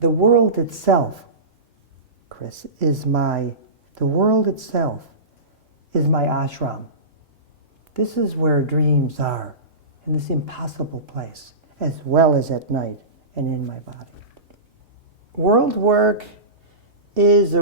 The world itself, Chris, the world itself is my ashram. This is where dreams are, in this impossible place, as well as at night and in my body. World work is a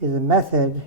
method,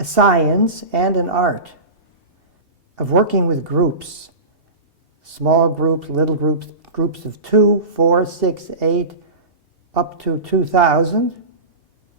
a science and an art of working with groups, small groups, little groups, groups of 2, 4, 6, 8, up to 2,000,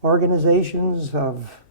organizations of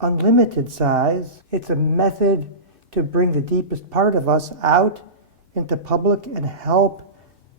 unlimited size. It's a method to bring the deepest part of us out into public and help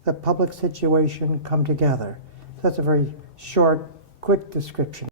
the public situation come together. So that's a very short, quick description.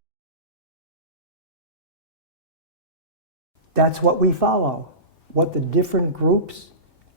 That's what we follow, what the different groups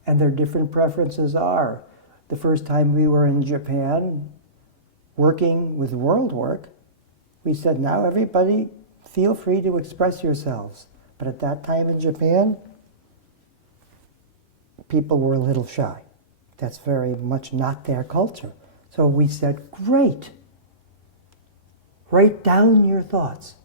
and their different preferences are. The first time we were in Japan working with world work, we said, now everybody feel free to express yourselves. But at that time in Japan, people were a little shy. That's very much not their culture. So we said, great. Write down your thoughts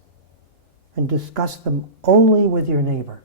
and discuss them only with your neighbor.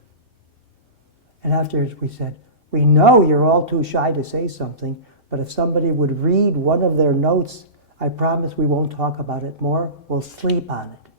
And afterwards we said, we know you're all too shy to say something, but if somebody would read one of their notes, I promise we won't talk about it more. We'll sleep on it.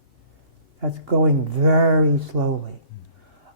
That's going very slowly.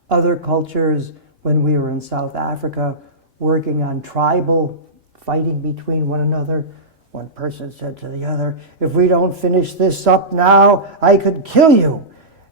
Other cultures, when we were in South Africa, working on tribal fighting between one another, one person said to the other, if we don't finish this up now, I could kill you.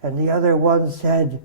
And the other one said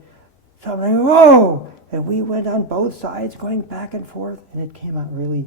something, whoa! And we went on both sides going back and forth, and it came out really,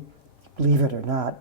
believe it or not,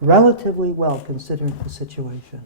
relatively well considering the situation.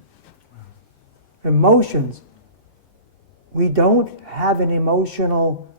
Wow. Emotions. We don't have an emotional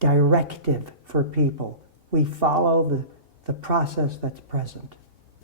directive for people. We follow the process that's present.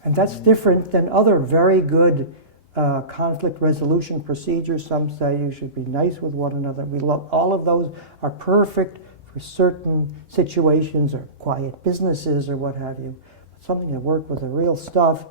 And that's different than other very good conflict resolution procedures. Some say you should be nice with one another. All of those are perfect for certain situations or quiet businesses or what have you. But something to work with the real stuff,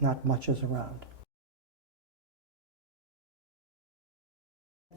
not much is around.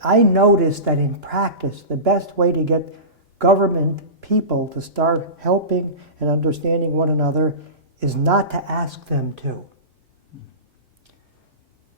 I noticed that in practice, the best way to get government people to start helping and understanding one another is not to ask them to,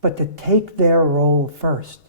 but to take their role first.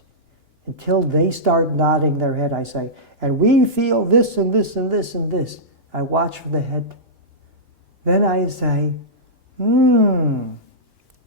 Until they start nodding their head, I say, and we feel this and this and this and this. I watch for the head. Then I say,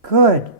good.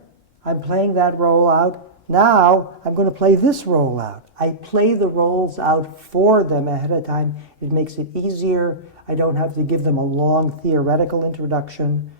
I'm playing that role out. Now I'm going to play this role out. I play the roles out for them ahead of time. It makes it easier. I don't have to give them a long theoretical introduction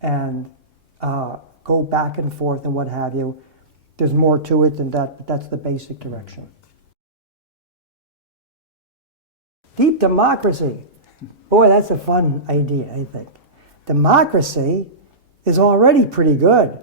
and go back and forth and what have you. There's more to it than that, but that's the basic direction. Deep democracy. Boy, that's a fun idea, I think. Democracy is already pretty good.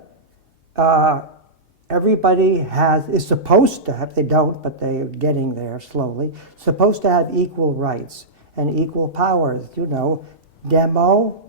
Everybody is supposed to have, they don't, but they're getting there slowly, supposed to have equal rights and equal powers. You know, demo,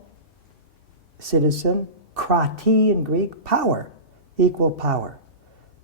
citizen, krati in Greek, power, equal power.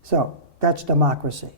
So that's democracy.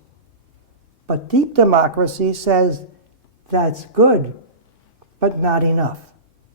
But deep democracy says that's good, but not enough.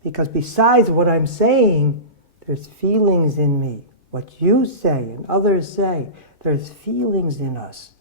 Because besides what I'm saying, there's feelings in me. What you say and others say, there's feelings in us.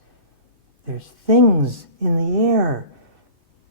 There's things in the air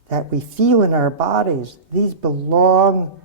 that we feel in our bodies. These belong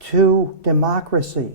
to democracy.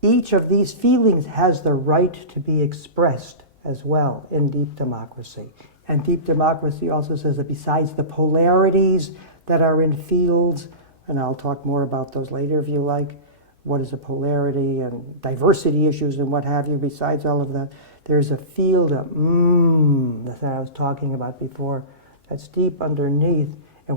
Each of these feelings has the right to be expressed as well in deep democracy. And deep democracy also says that besides the polarities that are in fields, and I'll talk more about those later if you like, what is a polarity and diversity issues and what have you, besides all of that, there's a field of that I was talking about before that's deep underneath, and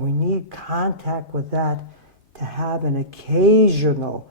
we need contact with that to have an occasional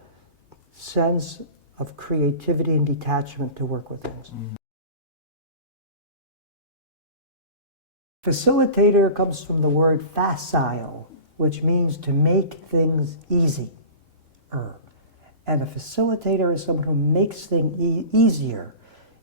sense of creativity and detachment to work with things. Facilitator comes from the word facile, which means to make things easy. And a facilitator is someone who makes things easier.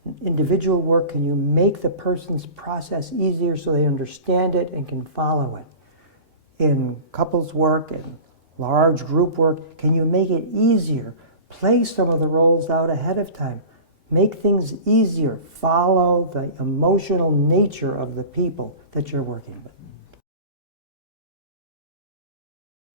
In individual work, can you make the person's process easier so they understand it and can follow it? In couples work and large group work, can you make it easier? Play some of the roles out ahead of time. Make things easier. Follow the emotional nature of the people that you're working with.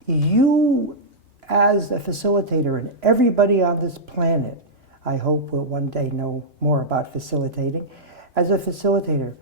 You, as a facilitator, and everybody on this planet, I hope will one day know more about facilitating. As a facilitator,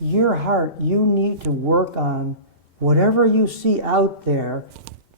your heart, you need to work on whatever you see out there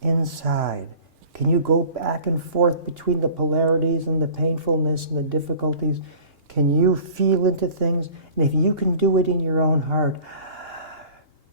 inside. Can you go back and forth between the polarities and the painfulness and the difficulties? Can you feel into things? And if you can do it in your own heart,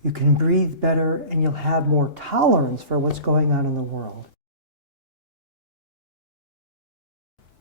you can breathe better and you'll have more tolerance for what's going on in the world.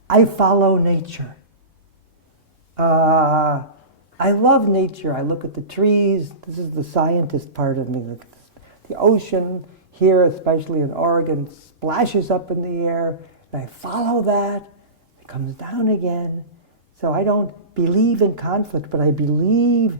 I follow nature. I love nature. I look at the trees. This is the scientist part of me. The ocean here, especially in Oregon, splashes up in the air, and I follow that. It comes down again. So I don't believe in conflict, but I believe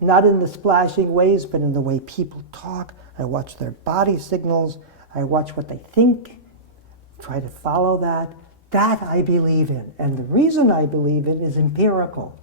not in the splashing waves, but in the way people talk. I watch their body signals. I watch what they think, try to follow that. That I believe in. And the reason I believe in is empirical.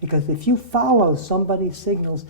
Because if you follow somebody's signals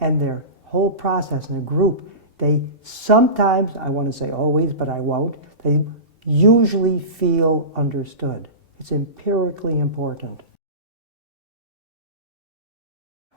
and their whole process in a group, they sometimes, I want to say always, but I won't, they usually feel understood. It's empirically important.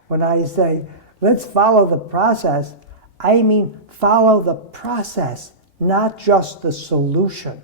When I say, let's follow the process, I mean follow the process, not just the solution.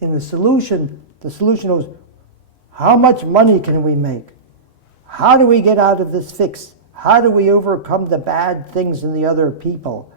In the solution was, how much money can we make? How do we get out of this fix? How do we overcome the bad things in the other people?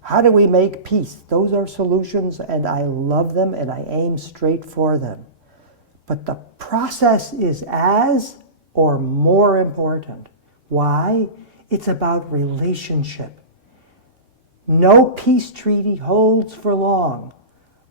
How do we make peace? Those are solutions, and I love them, and I aim straight for them. But the process is as or more important. Why? It's about relationship. No peace treaty holds for long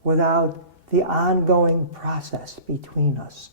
without the ongoing process between us.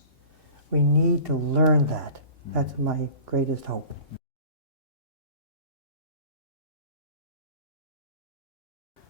We need to learn that. That's my greatest hope.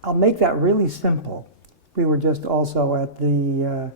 I'll make that really simple. We were just also at the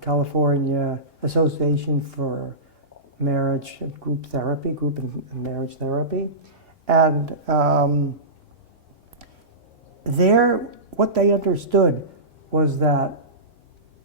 California Association for Marriage Group Therapy, Group and Marriage Therapy. And there, what they understood was that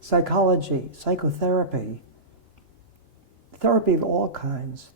psychology, psychotherapy, therapy of all kinds,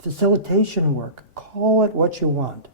facilitation work, call it what you want,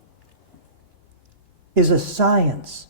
is a science,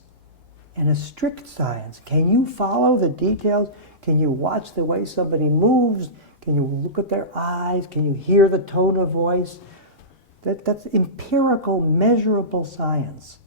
and a strict science. Can you follow the details? Can you watch the way somebody moves? Can you look at their eyes? Can you hear the tone of voice? That's empirical, measurable science.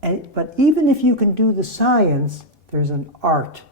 But even if you can do the science, there's an art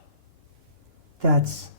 that's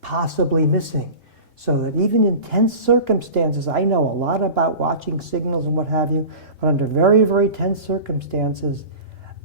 possibly missing. So that even in tense circumstances, I know a lot about watching signals and what have you, but under very, very tense circumstances,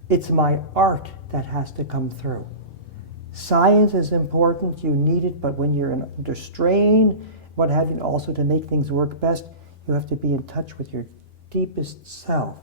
it's my art that has to come through. Science is important, you need it, but when you're under strain, what have you, also to make things work best, you have to be in touch with your deepest self.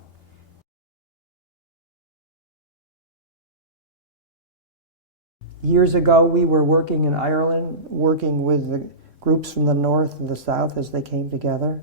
Years ago, we were working in Ireland, working with the groups from the north and the south as they came together.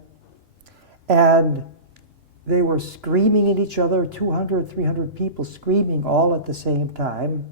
And they were screaming at each other, 200, 300 people screaming all at the same time.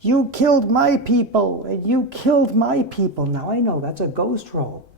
You killed my people, and you killed my people. Now I know that's a ghost role.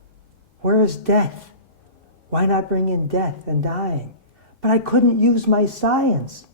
Where is death? Why not bring in death and dying? But I couldn't use my science.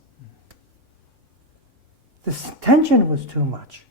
The tension was too much.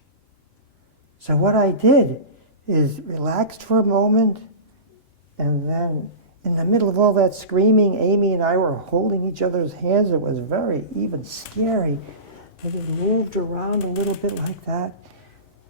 So what I did is relaxed for a moment, and then in the middle of all that screaming, Amy and I were holding each other's hands. It was very even scary. I just moved around a little bit like that.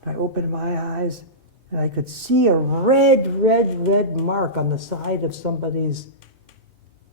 I opened my eyes, and I could see a red, red, red mark on the side of somebody's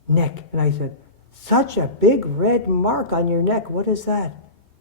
neck. And I said, such a big red mark on your neck, what is that?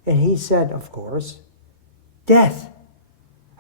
And he said, of course, Death.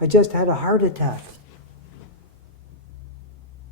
I just had a heart attack.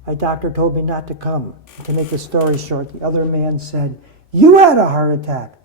My doctor told me not to come. To make the story short, the other man said, "You had a heart attack."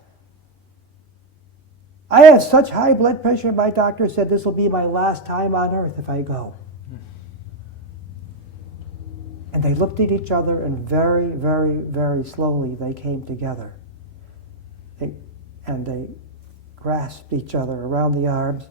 "I have such high blood pressure, my doctor said this will be my last time on earth if I go." And they looked at each other, and very, very, very slowly they came together. They grasped each other around the arms,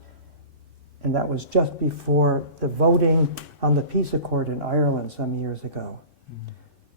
and that was just before the voting on the peace accord in Ireland some years ago. Mm-hmm.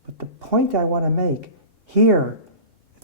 But the point I want to make here,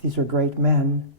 these are great men,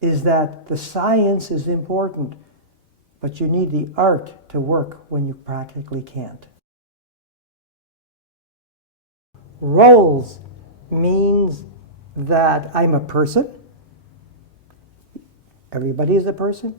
is that the science is important, but you need the art to work when you practically can't. Roles means that I'm a person. Everybody is a person.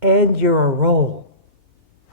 And you're a role.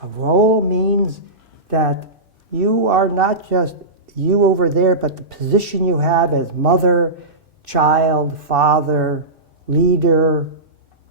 A role means that you are not just you over there, but the position you have as mother, child, father, leader,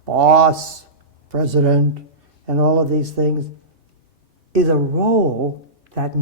boss, president, and all of these things is a role that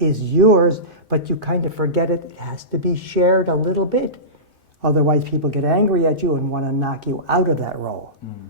is yours, but you kind of forget it. It has to be shared a little bit. Otherwise, people get angry at you and want to knock you out of that role. Mm-hmm.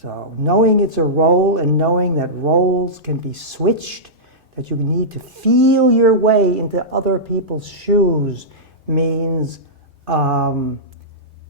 So knowing it's a role and knowing that roles can be switched, that you need to feel your way into other people's shoes means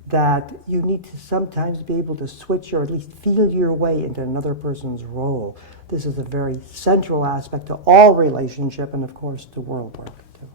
that you need to sometimes be able to switch or at least feel your way into another person's role. This is a very central aspect to all relationship and, of course, to world work, too.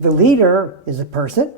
The leader is a person.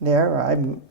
I'm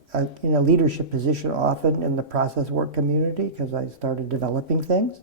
in a leadership position often in the process work community because I started developing things.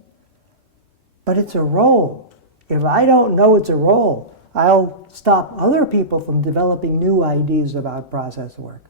But it's a role. If I don't know it's a role, I'll stop other people from developing new ideas about process work.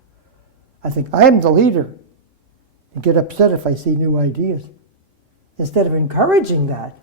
I think I am the leader and get upset if I see new ideas. Instead of encouraging that,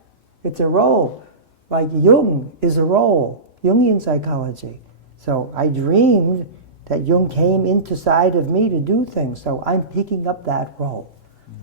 it's a role. Like Jung is a role, Jungian psychology. So I dreamed that Jung came inside of me to do things, so I'm picking up that role.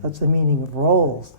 That's the meaning of roles.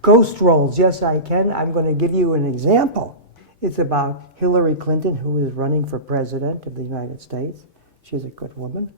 Ghost roles, yes I can. I'm going to give you an example. It's about Hillary Clinton, who is running for president of the United States. She's a good woman.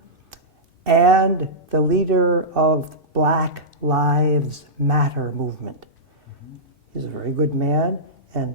And the leader of Black Lives Matter movement. Mm-hmm. He's a very good man, and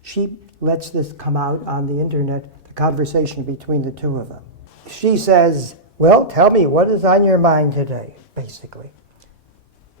she lets this come out on the internet, the conversation between the two of them. She says, "Well, tell me, what is on your mind today?" basically.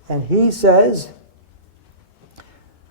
And he says,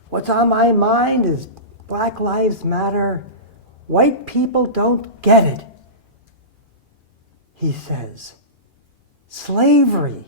"What's on my mind is Black Lives Matter. White people don't get it." He says, "Slavery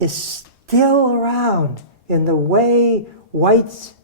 is still around in the way whites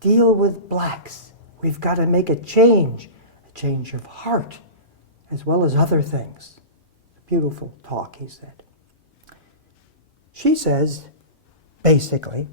deal with blacks. We've got to make a change of heart, as well as other things." Beautiful talk, he said. She says, basically,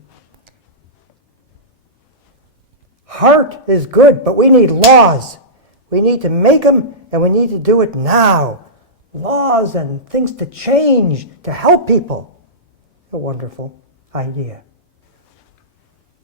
heart is good, but we need laws. We need to make them, and we need to do it now. Laws and things to change, to help people. A wonderful idea.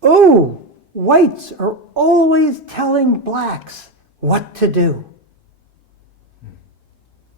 Ooh, whites are always telling blacks what to do.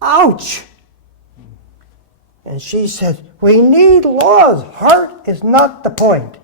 Ouch! And she said, "We need laws. Heart is not the point."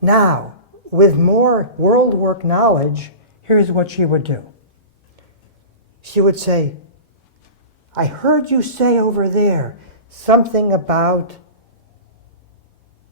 Now, with more world work knowledge, here's what she would do. She would say, "I heard you say over there something about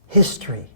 history,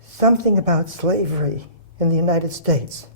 something about slavery in the United States.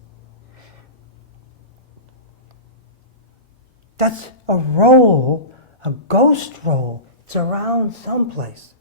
That's a role, a ghost role. It's around someplace.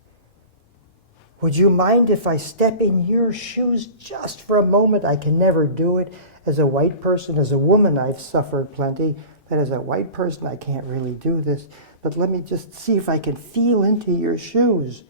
Would you mind if I step in your shoes just for a moment? I can never do it as a white person. As a woman, I've suffered plenty. But as a white person, I can't really do this. But let me just see if I can feel into your shoes."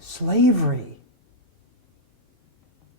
Slavery.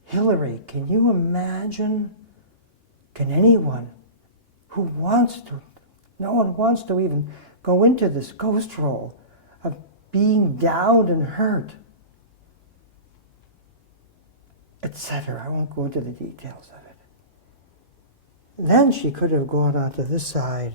Hillary, can you imagine? Can anyone Who wants to? No one wants to even go into this ghost role of being down and hurt, etc. I won't go into the details of it. Then she could have gone onto this side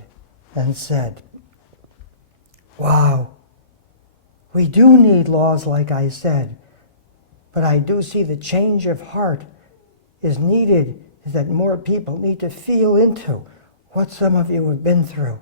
and said, wow, we do need laws like I said, but I do see the change of heart is needed, is that more people need to feel into what some of you have been through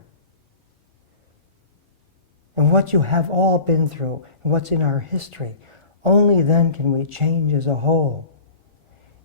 and what you have all been through and what's in our history. Only then can we change as a whole.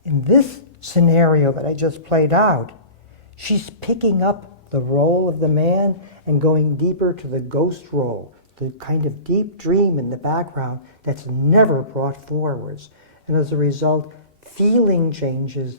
In this scenario that I just played out, she's picking up the role of the man and going deeper to the ghost role, the kind of deep dream in the background that's never brought forwards. And as a result, feeling changes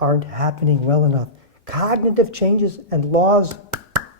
aren't happening well enough. Cognitive changes and laws,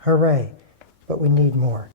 hooray, but we need more.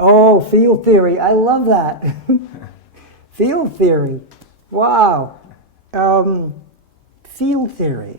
Oh, field theory, I love that. Field theory, wow. Field theory.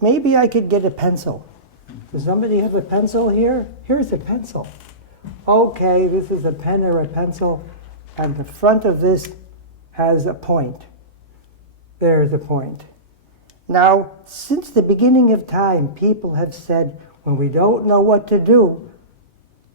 Maybe I could get a pencil. Does somebody have a pencil here? Here's a pencil. Okay, this is a pen or a pencil, and the front of this has a point. There's a point. Now, since the beginning of time, people have said, when we don't know what to do,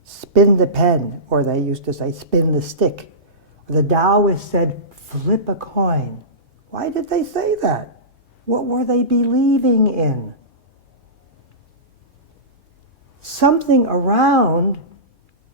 spin the pen, or they used to say, spin the stick. The Taoists said, flip a coin. Why did they say that? What were they believing in? Something around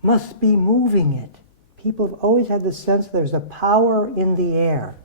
must be moving it. People have always had the sense there's a power in the air.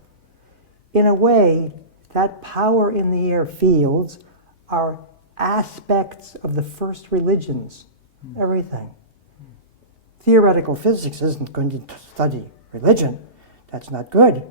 In a way, that power in the air fields are aspects of the first religions, everything. Theoretical physics isn't going to study religion. That's not good.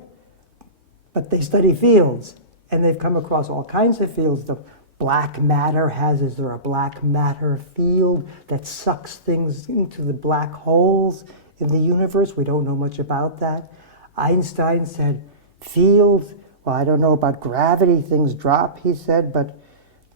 But they study fields, and they've come across all kinds of fields. The black matter is there a black matter field that sucks things into the black holes in the universe? We don't know much about that. Einstein said, fields, well, I don't know about gravity, things drop, he said, but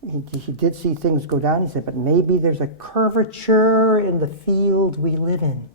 he did see things go down, he said, but maybe there's a curvature in the field we live in.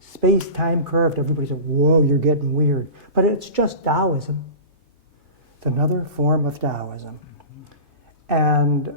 Space-time curved. Everybody said, whoa, you're getting weird. But it's just Taoism. It's another form of Taoism. And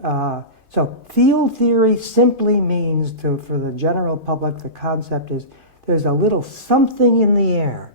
so field theory simply means, for the general public, the concept is there's a little something in the air.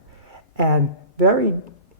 And very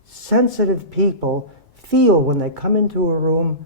sensitive people feel when they come into a room,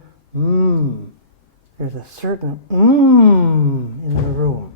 there's a certain in the room.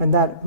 And that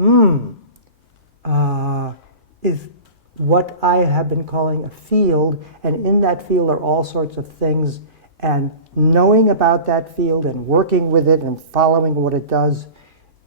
is what I have been calling a field, and in that field are all sorts of things, and knowing about that field and working with it and following what it does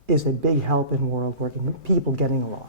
is a big help in world working, people getting along.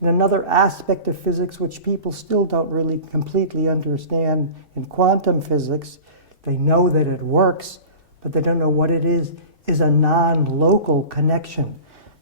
And another aspect of physics which people still don't really completely understand in quantum physics, they know that it works, but they don't know what it is a non-local connection.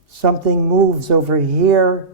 Something moves over here,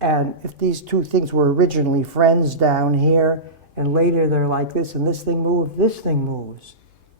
and if these two things were originally friends down here, and later they're like this, and this thing moves.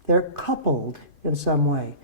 They're coupled in some way.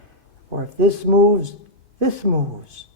Or if this moves, this moves.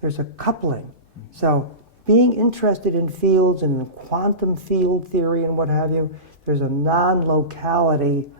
There's a coupling. So being interested in fields and in quantum field theory and what have you, there's a non-locality.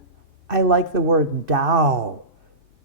I like the word Tao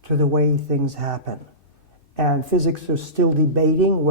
to the way things happen. And physics are still debating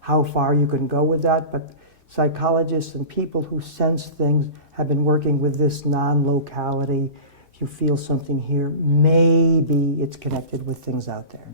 how far you can go with that, but psychologists and people who sense things have been working with this non-locality. If you feel something here, maybe it's connected with things out there.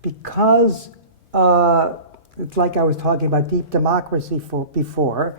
Because it's like I was talking about deep democracy before,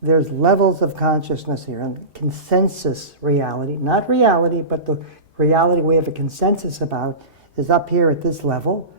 there's levels of consciousness here, and consensus reality, not reality, but the reality we have a consensus about is up here at this level.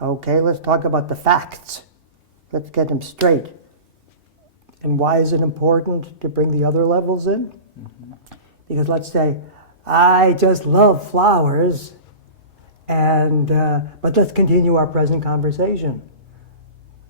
Okay, let's talk about the facts. Let's get them straight. And why is it important to bring the other levels in? Because let's say, I just love flowers, And, but let's continue our present conversation.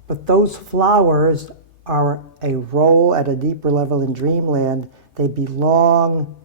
But those flowers are a role at a deeper level in dreamland. They belong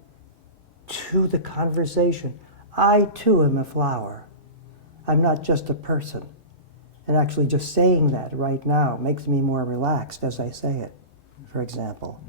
to the conversation. I too am a flower. I'm not just a person. And actually just saying that right now makes me more relaxed as I say it, for example.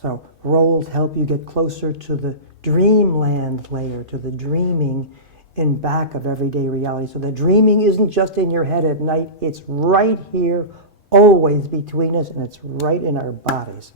So roles help you get closer to the dreamland layer, to the dreaming in back of everyday reality. So the dreaming isn't just in your head at night, it's right here, always between us, and it's right in our bodies.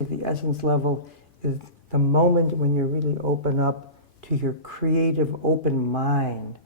The essence level is the moment when you really open up to your creative open mind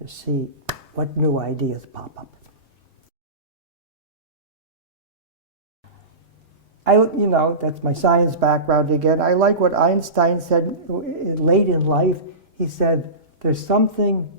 to see what new ideas pop up. That's my science background again. I like what Einstein said late in life. He said, there's something,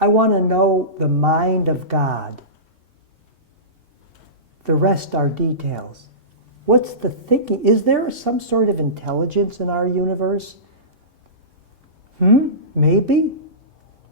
I want to know the mind of God. The rest are details. What's the thinking? Is there some sort of intelligence in our universe? Maybe.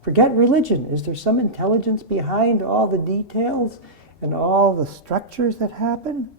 Forget religion. Is there some intelligence behind all the details and all the structures that happen?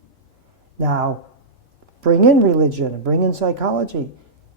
Now, bring in religion and bring in psychology.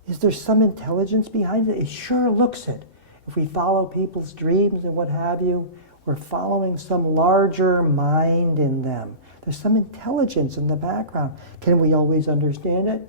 Is there some intelligence behind it? It sure looks it. If we follow people's dreams and what have you, we're following some larger mind in them. There's some intelligence in the background. Can we always understand it?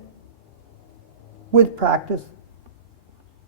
With practice,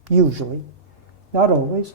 usually. Not always.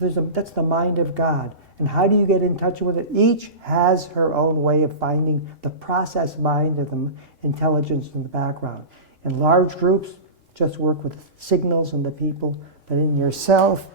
So that's the mind of God. And how do you get in touch with it? Each has her own way of finding the process mind of the intelligence in the background. In large groups, just work with signals and the people. But in yourself,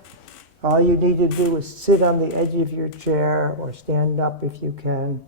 all you need to do is sit on the edge of your chair or stand up if you can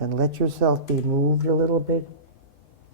and let yourself be moved a little bit.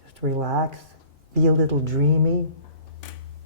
Just relax, be a little dreamy,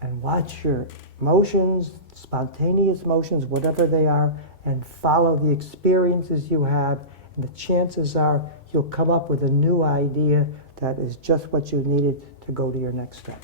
and watch your motions, spontaneous motions, whatever they are, and follow the experiences you have. And the chances are you'll come up with a new idea that is just what you needed to go to your next step.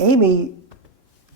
Amy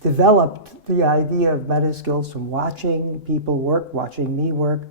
developed the idea of meta skills from watching people work, watching me work,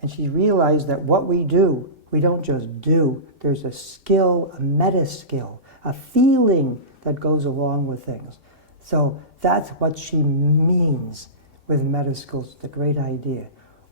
and she realized that what we do, we don't just do. There's a skill, a meta skill, a feeling that goes along with things. So that's what she means with meta skills. It's a great idea.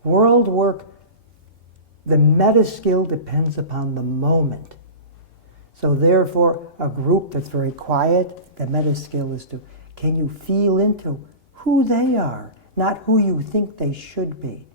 World work, the meta skill depends upon the moment. So therefore, a group that's very quiet, the meta skill is can you feel into who they are, not who you think they should be.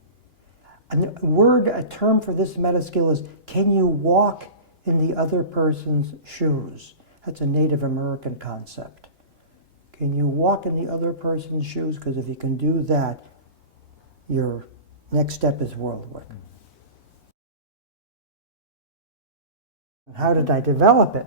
A term for this meta skill is, can you walk in the other person's shoes? That's a Native American concept. Can you walk in the other person's shoes? Because if you can do that, your next step is world work. How did I develop it?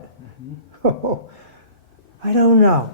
I don't know,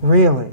really.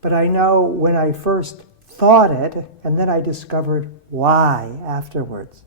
But I know when I first thought it, and then I discovered why afterwards.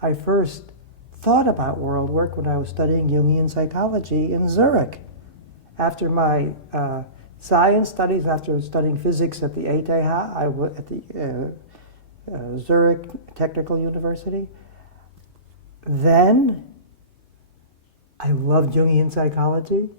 I first thought about world work when I was studying Jungian psychology in Zurich. After my science studies, after studying physics at the ETH, at the Zurich Technical University, then I loved Jungian psychology.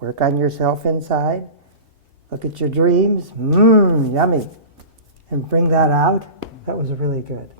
Work on yourself inside. Look at your dreams. Yummy. And bring that out. That was really good.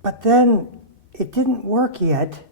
But then it didn't work yet.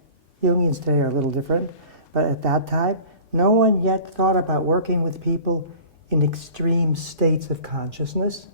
Jungians today are a little different. But at that time, no one yet thought about working with people in extreme states of consciousness.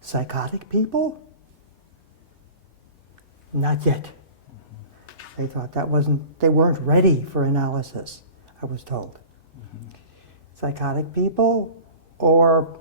Psychotic people? Not yet. They thought they weren't ready for analysis, I was told. Psychotic people or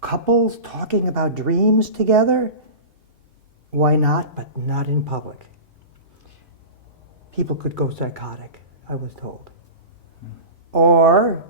couples talking about dreams together? Why not, but not in public. People could go psychotic, I was told. Or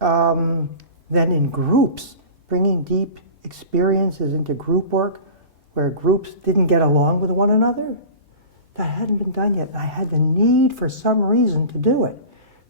then in groups, bringing deep experiences into group work where groups didn't get along with one another. That hadn't been done yet. I had the need for some reason to do it.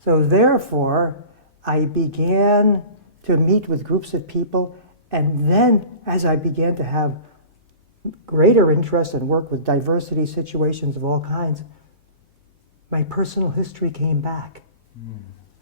So therefore, I began to meet with groups of people, and then as I began to have greater interest and work with diversity situations of all kinds, my personal history came back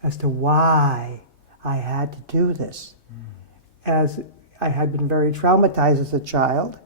as to why I had to do this. As I had been very traumatized as a child,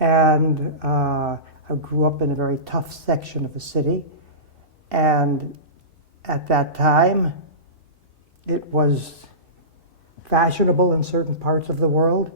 and I grew up in a very tough section of the city, and at that time it was fashionable in certain parts of the world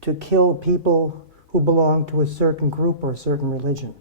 to kill people who belonged to a certain group or a certain religion.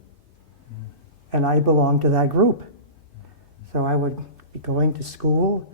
And I belonged to that group. So I would be going to school,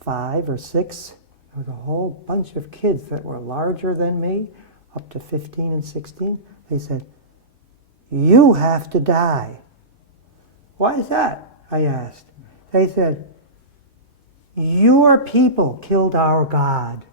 5 or 6. There was a whole bunch of kids that were larger than me, up to 15 and 16. They said, "You have to die." "Why is that?" I asked. They said, "Your people killed our God."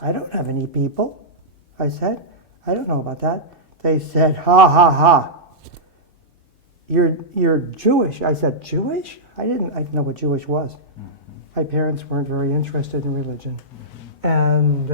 "I don't have any people," I said. "I don't know about that." They said, "Ha, ha, ha. You're Jewish." I said, "Jewish?" I didn't know what Jewish was. My parents weren't very interested in religion, and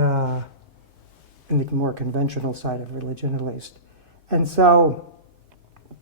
in the more conventional side of religion, at least. And so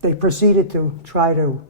they proceeded to try to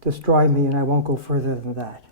destroy me, and I won't go further than that.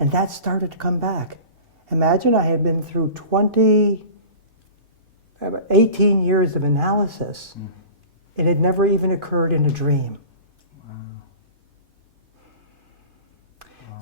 And that started to come back. Imagine I had been through 18 years of analysis. It had never even occurred in a dream.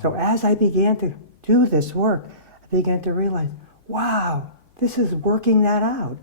So as I began to do this work, I began to realize, wow, this is working that out.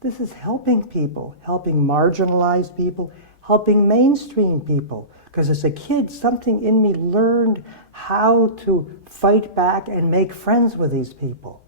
This is helping people, helping marginalized people, helping mainstream people. Because as a kid, something in me learned how to fight back and make friends with these people.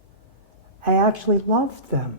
I actually loved them,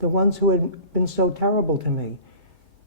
the ones who had been so terrible to me.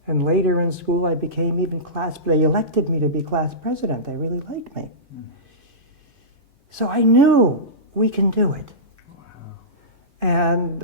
And later in school, I became even they elected me to be class president. They really liked me. So I knew we can do it. Wow. And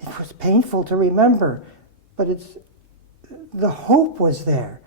it was painful to remember, but the hope was there.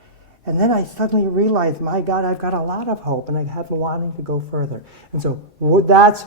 And then I suddenly realized, my God, I've got a lot of hope, and I have been wanting to go further. And so that's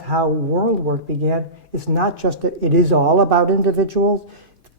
how world work began. It's not just, it is all about individuals,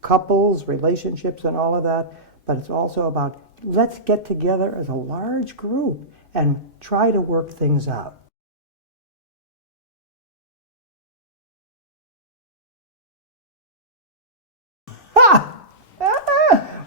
couples, relationships, and all of that, but it's also about, let's get together as a large group and try to work things out.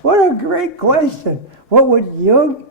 What a great question. What would Jung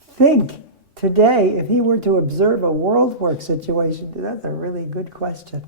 think today if he were to observe a world work situation? That's a really good question.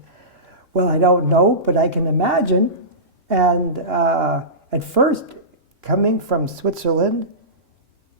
Well, I don't know, but I can imagine. And at first, coming from Switzerland,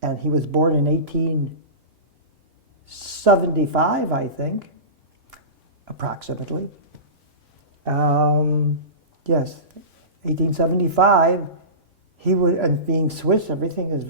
and he was born in 1875, I think, approximately. Yes, 1875. He would, and being Swiss, everything is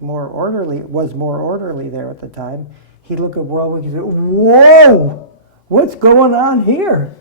more orderly. Was more orderly there at the time. He'd look at world work and say, "Whoa, what's going on here?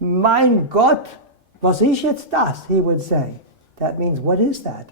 Mein Gott, was ist jetzt das?" he would say. That means, what is that?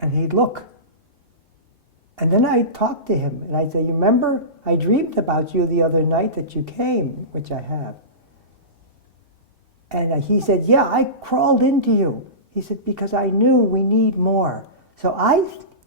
And he'd look. And then I'd talk to him, and I'd say, "You remember, I dreamed about you the other night that you came," which I have. And he said, "Yeah, I crawled into you." He said, "Because I knew we need more." So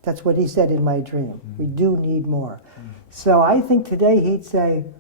that's what he said in my dream. We do need more. So I think today he'd say,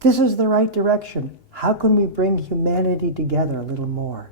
this is the right direction. How can we bring humanity together a little more?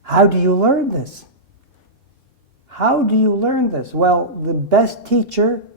How do you learn this? How do you learn this? Well, the best teacher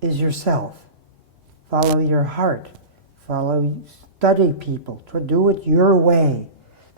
is yourself. Follow your heart. Study people. Do it your way.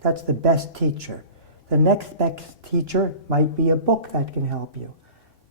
That's the best teacher. The next best teacher might be a book that can help you.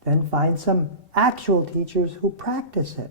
Then find some actual teachers who practice it.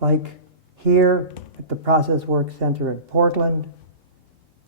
Like here at the Process Work Center in Portland,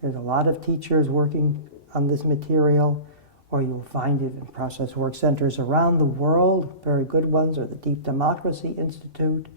there's a lot of teachers working on this material, or you'll find it in process work centers around the world. Very good ones are the Deep Democracy Institute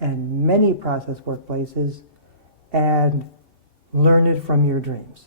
and many process workplaces. and learn it from your dreams.